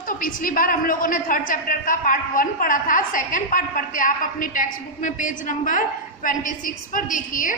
तो पिछली बार हम लोगों ने थर्ड चैप्टर का पार्ट 1 पढ़ा था। सेकंड पार्ट पढ़ते आप अपने टेक्स्ट बुक में पेज नंबर 26 पर देखिए,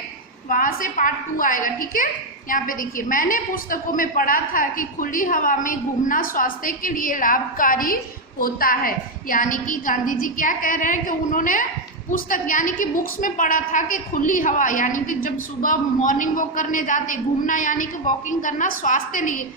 वहां से पार्ट 2 आएगा। ठीक है, यहाँ पे देखिए, मैंने पुस्तकों में पढ़ा था कि खुली हवा में घूमना स्वास्थ्य के लिए लाभकारी होता है। यानी कि गांधी जी क्या कह रहे हैं कि उन्होंने पुस्तक यानी कि बुक्स में पढ़ा था कि खुली हवा यानी कि जब सुबह मॉर्निंग वॉक करने जाते, घूमना यानी कि वॉकिंग करना स्वास्थ्य लिए,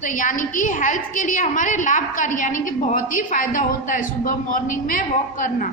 तो यानी कि हेल्थ के लिए हमारे लाभकारी यानी कि बहुत ही फायदा होता है सुबह मॉर्निंग में वॉक करना।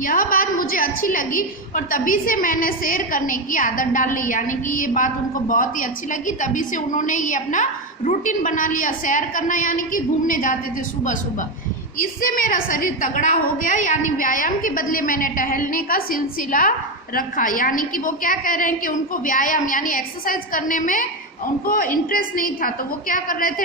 यह बात मुझे अच्छी लगी और तभी से मैंने सैर करने की आदत डाल ली। यानी कि ये बात उनको बहुत ही अच्छी लगी, तभी से उन्होंने ये अपना रूटीन बना लिया, सैर करना यानी कि घूमने जाते थे सुबह सुबह। इससे मेरा शरीर तगड़ा हो गया, यानी व्यायाम के बदले मैंने टहलने का सिलसिला रखा। यानी कि वो क्या कह रहे हैं कि उनको व्यायाम यानी एक्सरसाइज करने में उनको इंटरेस्ट नहीं था, तो वो क्या कर रहे थे,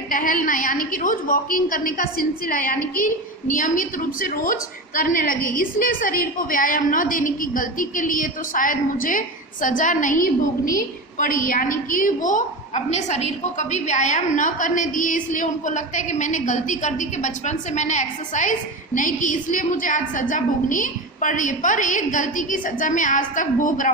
टहलना यानी कि रोज वॉकिंग करने का सिलसिला यानी कि नियमित रूप से रोज करने लगे। इसलिए शरीर को व्यायाम न देने की गलती के लिए तो शायद मुझे सजा नहीं भोगनी पड़ी। यानी कि वो अपने शरीर को कभी व्यायाम न करने दिए, इसलिए उनको लगता है कि मैंने गलती कर दी कि बचपन से मैंने एक्सरसाइज नहीं की, इसलिए मुझे आज सजा भोगनी पड़ रही है। पर एक गलती की सजा मैं आज तक भोग रहा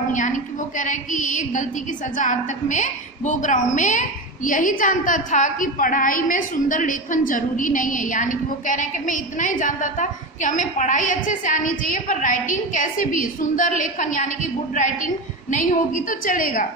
हूँ। यानी कि वो कह रहे हैं कि एक गलती की सजा आज तक मैं भोग रहा हूँ। मैं यही जानता था कि पढ़ाई में सुंदर लेखन जरूरी नहीं है। यानी कि वो कह रहे हैं कि मैं इतना ही जानता था कि हमें पढ़ाई अच्छे से आनी चाहिए, पर राइटिंग कैसे भी सुंदर लेखन यानी कि गुड राइटिंग नहीं होगी तो चलेगा।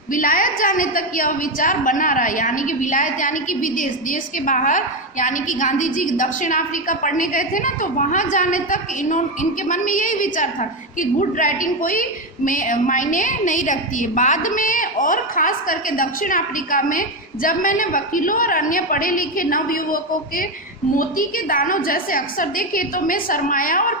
विलायत जाने तक यह विचार बना रहा। यानी कि विलायत यानी कि विदेश, देश के बाहर, यानी कि गांधी जी दक्षिण अफ्रीका पढ़ने गए थे ना, तो वहां जाने तक इनके मन में यही विचार था कि गुड राइटिंग कोई मायने नहीं रखती है। बाद में और खास करके दक्षिण अफ्रीका में जब मैंने वकीलों और अन्य पढ़े लिखे नवयुवकों के मोती के दानों जैसे अक्षर देखे तो मैं शर्माया और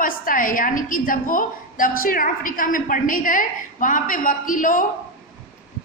पछताया। यानी कि जब वो दक्षिण अफ्रीका में पढ़ने गए, वहाँ पे वकीलों,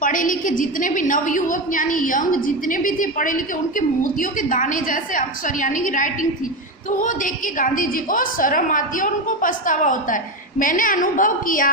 पढ़े लिखे जितने भी नवयुवक यानी यंग जितने भी थे पढ़े लिखे, उनके मोतियों के दाने जैसे अक्षर यानी कि राइटिंग थी, तो वो देख के गांधी जी को शर्म आती है और उनको पछतावा होता है। मैंने अनुभव किया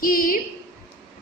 कि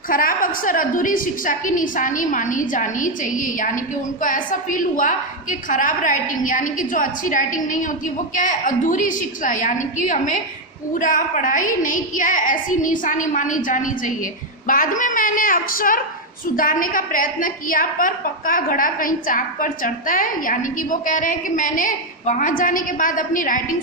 खराब अक्षर अधूरी शिक्षा की निशानी मानी जानी चाहिए। यानी कि उनको ऐसा फील हुआ कि खराब राइटिंग यानी कि जो अच्छी राइटिंग नहीं होती वो क्या है, अधूरी शिक्षा, यानी कि हमें पूरा पढ़ाई नहीं किया है ऐसी निशानी मानी जानी चाहिए। बाद में मैंने अक्षर सुधारने का प्रयत्न किया, पर पक्का घड़ा कहीं चाक पर चढ़ता है। यानी कि वो कह रहे हैं कि मैंने वहां जाने के बाद अपनी राइटिंग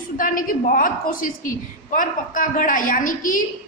सुधारने की बहुत कोशिश की, पर पक्का घड़ा यानी कि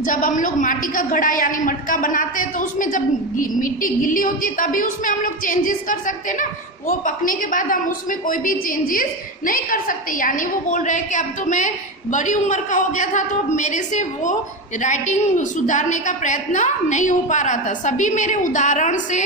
जब हम लोग माटी का घड़ा यानी मटका बनाते हैं तो उसमें जब मिट्टी गिल्ली होती है तभी उसमें हम लोग चेंजेस कर सकते हैं ना, वो पकने के बाद हम उसमें कोई भी चेंजेस नहीं कर सकते। यानी वो बोल रहे हैं कि अब तो मैं बड़ी उम्र का हो गया था तो मेरे से वो राइटिंग सुधारने का प्रयत्न नहीं हो पा रहा था। सभी मेरे उदाहरण से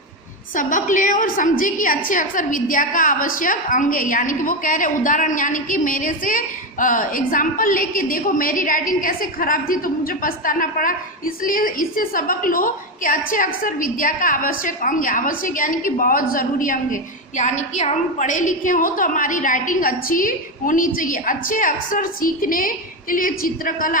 सबक ले और समझे कि अच्छे अक्षर विद्या का आवश्यक अंग है। यानी कि वो कह रहे उदाहरण यानी कि मेरे से एग्जाम्पल लेके देखो मेरी राइटिंग कैसे खराब थी तो मुझे पछताना पड़ा, इसलिए इससे सबक लो कि अच्छे अक्षर विद्या का आवश्यक अंग है। आवश्यक यानी कि बहुत ज़रूरी अंग है। यानी कि हम पढ़े लिखे हो तो हमारी राइटिंग अच्छी होनी चाहिए। अच्छे अक्षर सीखने के लिए चित्रकला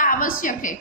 आवश्यक है,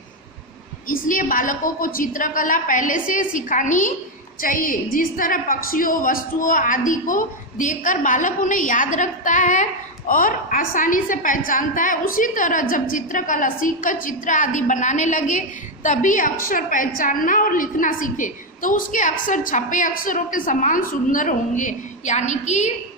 इसलिए बालकों को चित्रकला पहले से सिखानी चाहिए। जिस तरह पक्षियों, वस्तुओं आदि को देखकर बालक उन्हें याद रखता है और आसानी से पहचानता है, उसी तरह जब चित्रकला सीखकर चित्र आदि बनाने लगे तभी अक्षर पहचानना और लिखना सीखे तो उसके अक्षर छपे अक्षरों के समान सुंदर होंगे। यानी कि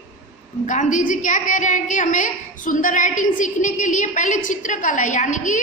गांधी जी क्या कह रहे हैं कि हमें सुंदर राइटिंग सीखने के लिए पहले चित्रकला यानी कि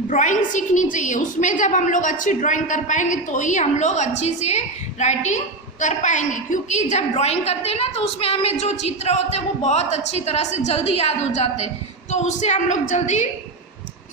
ड्राइंग सीखनी चाहिए। उसमें जब हम लोग अच्छी ड्राइंग कर पाएंगे तो ही हम लोग अच्छी से राइटिंग कर पाएंगे, क्योंकि जब ड्राइंग करते हैं ना तो उसमें हमें जो चित्र होते हैं वो बहुत अच्छी तरह से जल्दी याद हो जाते हैं, तो उससे हम लोग जल्दी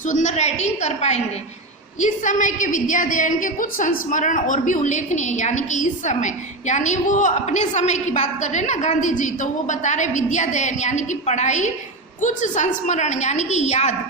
सुंदर राइटिंग कर पाएंगे। इस समय के विद्याध्ययन के कुछ संस्मरण और भी उल्लेखनीय। यानी कि इस समय यानी वो अपने समय की बात कर रहे हैं ना गांधी जी, तो वो बता रहे विद्याध्ययन यानी कि पढ़ाई, कुछ संस्मरण यानी कि याद,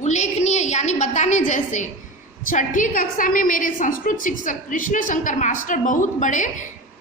उल्लेखनीय यानी बताने जैसे। छठी कक्षा में मेरे संस्कृत शिक्षक कृष्ण शंकर मास्टर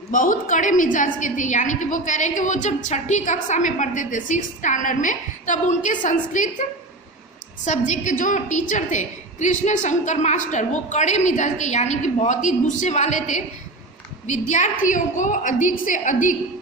बहुत कड़े मिजाज के थे। यानी कि वो कह रहे हैं कि वो जब छठी कक्षा में पढ़ते थे 6th स्टैंडर्ड में, तब उनके संस्कृत सब्जेक्ट के जो टीचर थे कृष्ण शंकर मास्टर वो कड़े मिजाज के यानी कि बहुत ही गुस्से वाले थे। विद्यार्थियों को अधिक से अधिक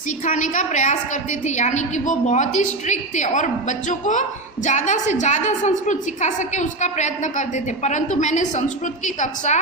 सिखाने का प्रयास करते थे, यानी कि वो बहुत ही स्ट्रिक्ट थे और बच्चों को ज़्यादा से ज़्यादा संस्कृत सिखा सके उसका प्रयत्न करते थे। परंतु मैंने संस्कृत की कक्षा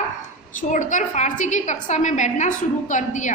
छोड़कर फारसी की कक्षा में बैठना शुरू कर दिया।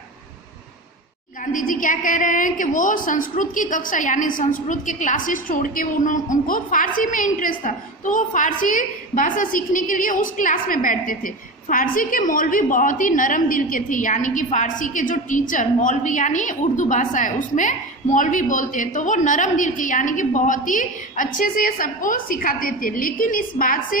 गांधी जी क्या कह रहे हैं कि वो संस्कृत की कक्षा यानी संस्कृत के क्लासेस छोड़ के उनको फारसी में इंटरेस्ट था, तो वो फारसी भाषा सीखने के लिए उस क्लास में बैठते थे। फारसी के मौलवी बहुत ही नरम दिल के थे, यानी कि फारसी के जो टीचर, मौलवी यानी उर्दू भाषा है उसमें मौलवी बोलते हैं, तो वो नरम दिल के यानी कि बहुत ही अच्छे से सबको सिखाते थे। लेकिन इस बात से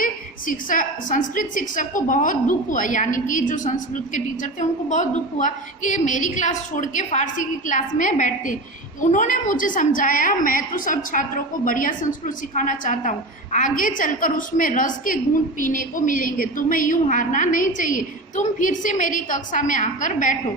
संस्कृत शिक्षक को बहुत दुख हुआ, यानी कि जो संस्कृत के टीचर थे उनको बहुत दुख हुआ कि मेरी क्लास छोड़ के फारसी की क्लास में बैठते। उन्होंने मुझे समझाया, मैं तो सब छात्रों को बढ़िया संस्कृत सिखाना चाहता हूँ, आगे चलकर उसमें रस के घूंट पीने को मिलेंगे, तुम्हें यूँ हारना नहीं चाहिए, तुम फिर से मेरी कक्षा में आकर बैठो।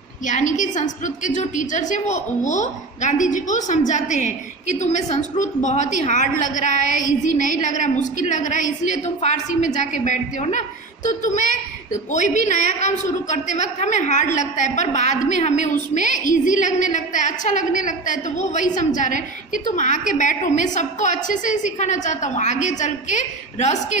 यानी कि संस्कृत के जो टीचर्स हैं वो गांधी जी को समझाते हैं कि तुम्हें संस्कृत बहुत ही हार्ड लग रहा है, इजी नहीं लग रहा है, मुश्किल लग रहा है, इसलिए तुम फारसी में जाके बैठते हो ना। तो तुम्हें कोई भी नया काम शुरू करते वक्त हमें हार्ड लगता है, पर बाद में हमें उसमें इजी लगने लगता है, अच्छा लगने लगता है। तो वो वही समझा रहे हैं कि तुम आके बैठो, मैं सबको अच्छे से सिखाना चाहता हूँ, आगे चल के रस के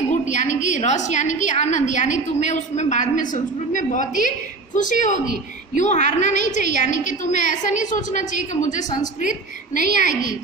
घूंट यानी कि रस यानी कि आनंद, यानी तुम्हें उसमें बाद में संस्कृत में बहुत ही खुशी होगी, यूँ हारना नहीं चाहिए। यानी कि तुम्हें ऐसा नहीं सोचना चाहिए कि मुझे संस्कृत नहीं आएगी,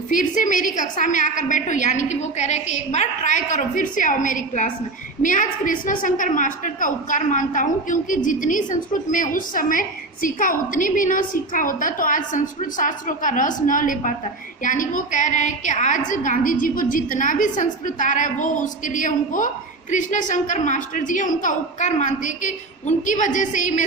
फिर से मेरी कक्षा में आकर बैठो। यानी कि वो कह रहे हैं कि एक बार ट्राई करो, फिर से आओ मेरी क्लास में। मैं आज कृष्ण शंकर मास्टर का उपकार मानता हूँ, क्योंकि जितनी संस्कृत में उस समय सीखा उतनी भी न सीखा होता तो आज संस्कृत शास्त्रों का रस न ले पाता। यानी वो कह रहे हैं कि आज गांधी जी को जितना भी संस्कृत आ रहा है वो उसके लिए उनको कृष्ण शंकर मास्टर जी है उनका उपकार मानते हैं कि उनकी वजह से ही मैं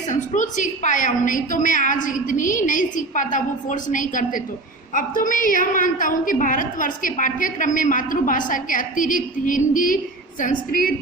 संस्कृत सीख पाया हूँ, नहीं तो मैं आज इतनी नहीं सीख पाता, वो फोर्स नहीं करते तो। अब तो मैं यह मानता हूँ कि भारतवर्ष के पाठ्यक्रम में मातृभाषा के अतिरिक्त हिंदी, संस्कृत,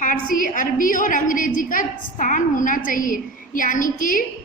फारसी, अरबी और अंग्रेजी का स्थान होना चाहिए। यानी कि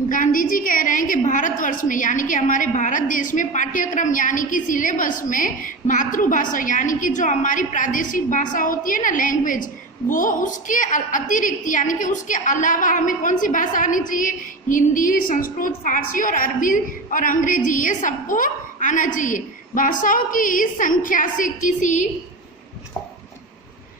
गांधी जी कह रहे हैं कि भारतवर्ष में यानी कि हमारे भारत देश में पाठ्यक्रम यानी कि सिलेबस में मातृभाषा यानी कि जो हमारी प्रादेशिक भाषा होती है ना, लैंग्वेज, वो उसके अतिरिक्त यानी कि उसके अलावा हमें कौन सी भाषा आनी चाहिए, हिंदी, संस्कृत, फारसी और अरबी और अंग्रेजी, ये सबको आना चाहिए। भाषाओं की इस संख्या से किसी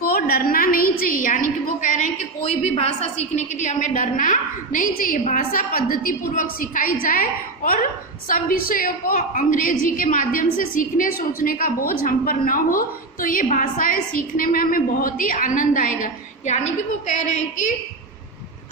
को डरना नहीं चाहिए। यानी कि वो कह रहे हैं कि कोई भी भाषा सीखने के लिए हमें डरना नहीं चाहिए, भाषा पद्धति पूर्वक सिखाई जाए और सब विषयों को अंग्रेजी के माध्यम से सीखने सोचने का बोझ हम पर न हो, तो ये भाषाएं सीखने में हमें बहुत ही आनंद आएगा। यानी कि वो कह रहे हैं कि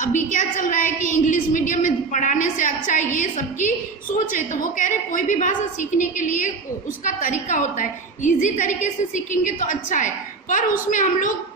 अभी क्या चल रहा है कि इंग्लिश मीडियम में पढ़ाने से अच्छा है, ये सबकी सोच है। तो वो कह रहे हैं कोई भी भाषा सीखने के लिए उसका तरीका होता है, इजी तरीके से सीखेंगे तो अच्छा है, पर उसमें हम लोग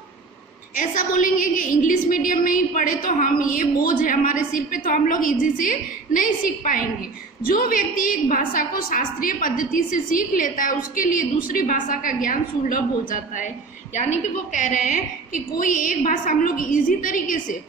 ऐसा बोलेंगे कि इंग्लिश मीडियम में ही पढ़े तो हम ये बोझ है हमारे सिर पे, तो हम लोग इजी से नहीं सीख पाएंगे। जो व्यक्ति एक भाषा को शास्त्रीय पद्धति से सीख लेता है उसके लिए दूसरी भाषा का ज्ञान सुलभ हो जाता है। यानी कि वो कह रहे हैं कि कोई एक भाषा हम लोग इजी तरीके से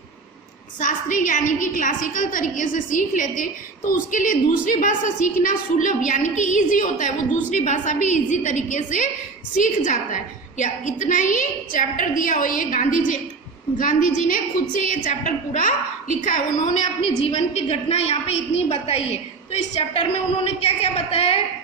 शास्त्रीय यानी कि क्लासिकल तरीके से सीख लेते तो उसके लिए दूसरी भाषा सीखना सुलभ यानी कि इजी होता है, वो दूसरी भाषा भी इजी तरीके से सीख जाता है। या इतना ही चैप्टर दिया हो ये गांधी जी ने खुद से ये चैप्टर पूरा लिखा है, उन्होंने अपनी जीवन की घटना यहाँ पे इतनी बताई है। तो इस चैप्टर में उन्होंने क्या क्या बताया है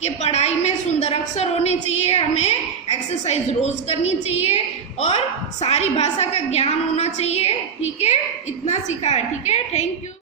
कि पढ़ाई में सुंदर अक्षर होने चाहिए, हमें एक्सरसाइज रोज करनी चाहिए और सारी भाषा का ज्ञान होना चाहिए। ठीक है, इतना सीखा है। ठीक है, थैंक यू।